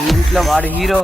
ఈ ఇంట్లో వాడు హీరో,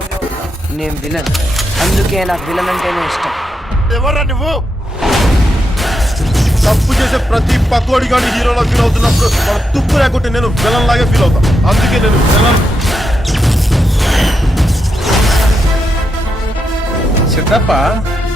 నేను విలన్. అందుకే నాకు విలన్ అంటేనే ఇష్టం. ఎవరా నువ్వు? తప్పు చేసే ప్రతి పకోడి గాని హీరోలా ఫీల్ అవుతున్నప్పుడు వాడు తుప్పు లేకుంటే నేను విలన్ లాగే ఫీల్ అవుతాను. అందుకే నేను విలన్. సిద్ధప్ప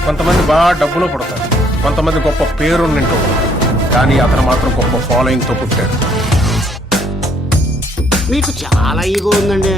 కొంతమంది బాగా డబ్బులో పుడతారు, కొంతమంది గొప్ప పేరు నింటూ, కానీ అతను మాత్రం గొప్ప ఫాలోయింగ్తో పుట్టాడు. మీకు చాలా ఈగో ఉందండి.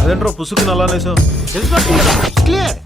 అదేంట్రో పుసుకుని అలానేసో క్లియర్.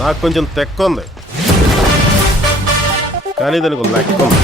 నాకు కొంచెం తెక్క ఉంది, కానీ దానికి లెక్క ఉంది.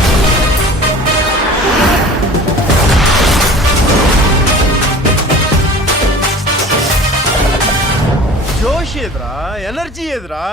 జోష్ ఎదురా, ఎనర్జీ ఎదురా,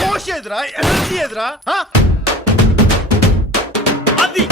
జోష్ ఎదురా, ఎనర్జీ ఎదురా. అది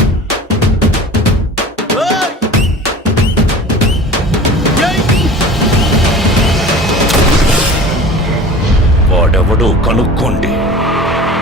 వాడెవడో కనుక్కోండి.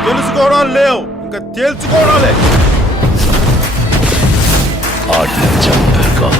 తెలుసుకోవడం లేవు, ఇంకా తేల్చుకోవడాలే. ఆడిని చంపాక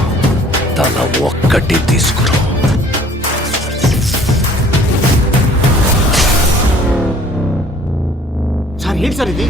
తల ఒక్కటి తీసుకురా. సార్ ఏంటి సార్ ఇది?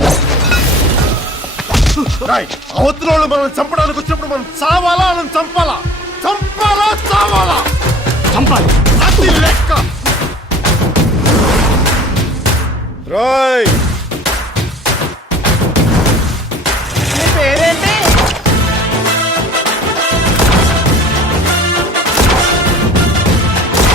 అవతల వాళ్ళు మనం చంపడానికి వచ్చినప్పుడు మనం చావాలా, మనం చంపాలా? చంపాలా, చావాలా? చంపాలి. అది లెక్క. రాయ్ నీ పేరేంటి?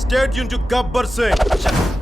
Stay tuned to Gabbar Singh.